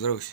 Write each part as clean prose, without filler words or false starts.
Поздоровайся.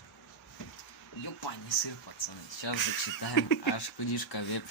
Ёпаный сыр, пацаны. Сейчас зачитаем. Аж кудишка веб.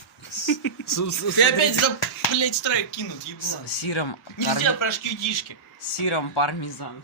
Ты опять за, блять, страйк кинут, еблан. С сыром... Нельзя прошки удишки. Сыром пармезан.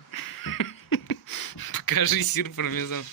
Покажи сыр пармезан.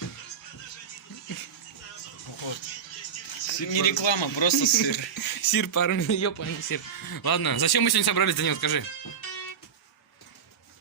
Не реклама, просто сыр. Сыр пармезан, ёпаный сыр. Ладно, зачем мы сегодня собрались, Данил, скажи?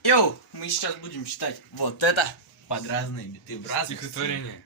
Йоу, мы сейчас будем читать вот это под разные биты в разных. Стихотворение.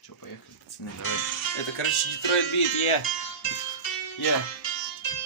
Че, поехали, пацаны, давай. Это, короче, Детройт бит,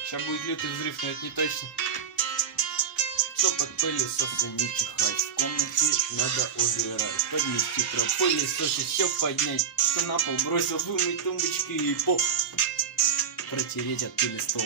Сейчас будет лютый взрыв, но это не точно. Что под пылесосом не чихать, в комнате надо убирать. Подмести пропылесосить, все поднять, что на пол бросил, вымыть тумбочки и пол. Протереть от пыли стол.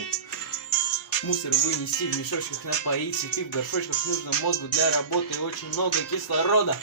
Мусор вынести, в мешочках напоить, цветы в горшочках, нужно мозгу для работы очень много кислорода.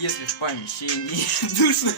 Если в помещении душно,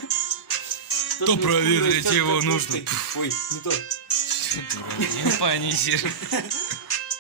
то проветрить его нужно. Ой, не то. Ёпаный сыр.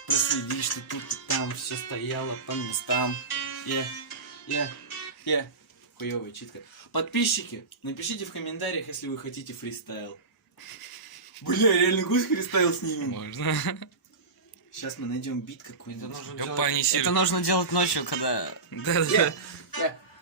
Проследи, что тут и там все стояло по местам. Хуёвая читка. Подписчики, напишите в комментариях, если вы хотите фристайл. Бля, реально гусь фристайл снимем. Можно. Сейчас мы найдем бит какой-нибудь. Ёпаный сыр. Это нужно делать ночью, когда... Да-да-да.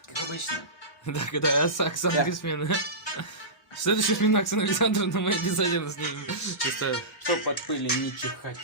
Как обычно. Да, когда Оксана без смены. Следующая смена Оксана Александровна, мы обязательно с ней представим. Что под пыли не чихать.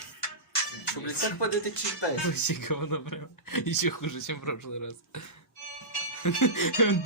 Что, блядь, как под это читать? Вообще говно прям. Еще хуже, чем в прошлый раз.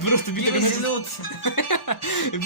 Просто бит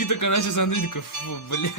только начался, Андрей такой, фу, блядь.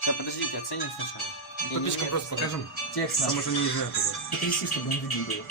Сейчас, подождите, оценим сначала. Подписчикам просто покажем. Текст. Потому что они не знают этого. Потряси, чтобы не видно было.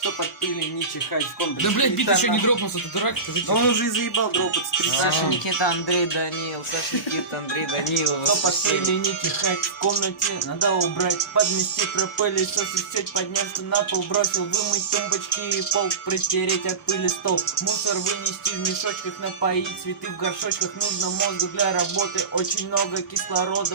Что под пыли не чихать в комнате. Да, блядь, бит еще не дропнулся, ты дурак? Он уже и заебал дропаться 30. Саша, Никита, Андрей, Данил. Саша, Никита, Андрей, Данил. Что под пыли не чихать в комнате, надо убрать, подмести, пропылесосить, все подняться на пол, бросил, вымыть тумбочки и пол, протереть от пыли стол, мусор вынести в мешочках, напоить, цветы в горшочках, нужно мозгу для работы очень много кислорода,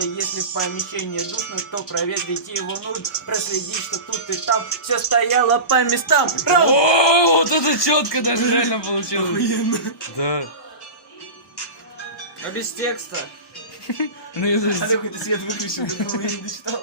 если в помещении душно, то проветрить его нужно, проследить, что тут и там все стояло по местам. О, вот это четко даже реально получилось. Охуенно. Да. А без текста? Ну я А какой-то свет выключил, думал, я не дочитал.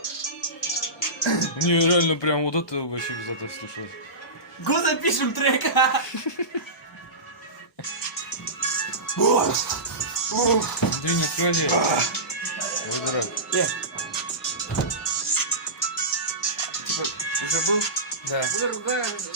Не, реально прям вот это вообще без этого слушалось. Го запишем трек. Две не открыли. Типа, уже был? Да. Мы ругаемся.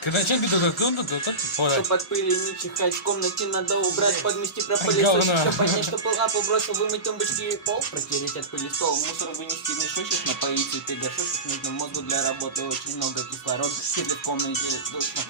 Когда чем бит это Что под пыли не чихать, в комнате надо убрать, подмести, пропылесосить, Говно. все поднять, что пол на пол бросил, вымыть тумбочки и пол, протереть от пыли стол, мусор вынести в мешочек, напоить цветы горшочек, нужно мозгу для работы очень много кислорода, если в комнате душно.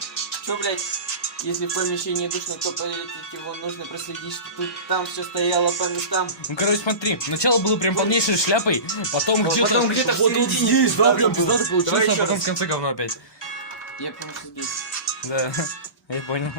Чё, блядь? Если в помещении душно, то проверить его нужно, проследить, что тут там все стояло по местам. Ну, короче, смотри, начало было прям полнейшей шляпой, потом Вот, где-то... потом где-то в вот тут середине здесь, да, прям пиздато пиздато было. Давай получилось, а еще потом раз. в конце говно опять. Я прям здесь. Да, я понял.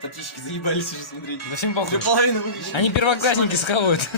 Подписчики заебались уже смотреть. Да всем похуй. Уже половину выключили. Они первоклассники схавают.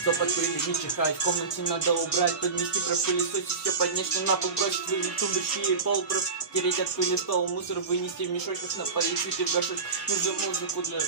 Что под пылью не чихать, в комнате надо убрать, подмести, пропылесосить, все поднять, что на пол бросить, вылить тумбочки и пол, протереть от пыли стол, мусор вынести в мешочках, напоить, цветы в горшочек, нужно музыку для...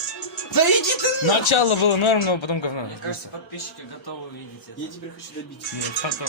Да иди ты! Начало было норм, но потом говно. Мне кажется, подписчики готовы видеть это. Я теперь хочу добить. Нет, потом.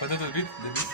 Под этот бит добить.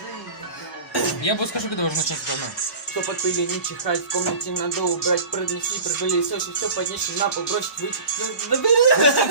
Я бы скажу, когда уже начнется говно. Что под пылью не чихать, в комнате надо убрать, пронести, пропылесосить, все поднять, что на пол бросить, выйти...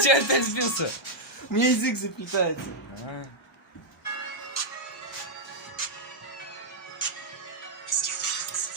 Ты опять сбился? У меня язык заплетается.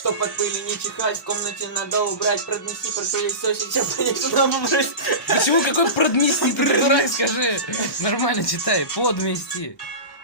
Что под пылью не чихать, в комнате надо убрать, пронести, пропылесосить, все поднять, что на пол бросить... Почему какой продмести? Ты дурак, скажи. Нормально читай. Подмести.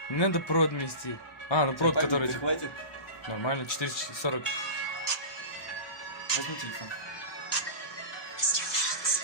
Не надо продмести. А, ну прод, который... Хватит. Нормально, 440. Возьми телефон.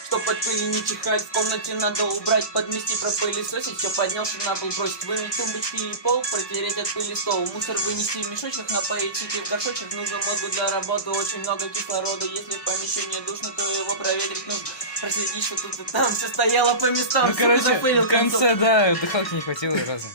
Чтоб от пыли не чихать, в комнате надо убрать, подмести, пропылесосить, все поднялся на пол, бросить, вымыть тумбочки и пол, протереть от пыли стол, мусор вынести в мешочек, напоить цветы в горшочек, нужно мозгу для работы очень много кислорода, если в помещении душно, то его проветрить нужно, проследить, что тут и там все стояло по местам, Ну, короче, запылил в конце, да, дыхалки не хватило разом.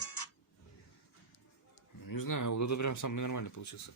Не знаю, вот это прям самый нормальный получился.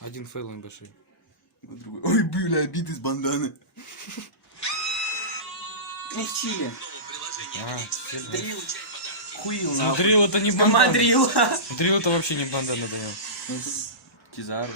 Один фейл небольшой. Ой, бля, обиды с банданы. Не в Чили. Дрил. Хуил Ну, нахуй. дрил это не бандана. Комадрил. Дрил это вообще не бандана даем. Кизару.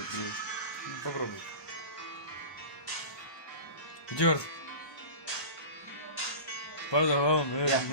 Попробуй. Дёрт. Пардон, Я.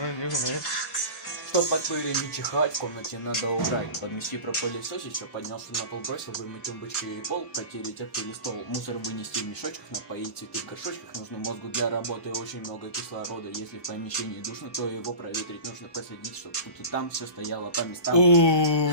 Чтоб от пыли не чихать, в комнате надо убрать. Подмести, пропылесосить, все поднялся на пол, бросил, вымыть тумбочки и пол, протереть от пыли стол, мусор вынести в мешочках, напоить цветы в горшочках, нужно мозгу для работы очень много кислорода, если в помещении душно, то его проветрить нужно, проследить, чтобы тут и там все стояло по местам. О,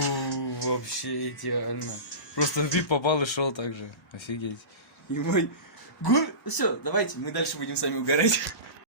вообще идеально. Просто в бип попал и шел так же. Офигеть. И мой... Все, давайте, мы дальше будем сами угорать.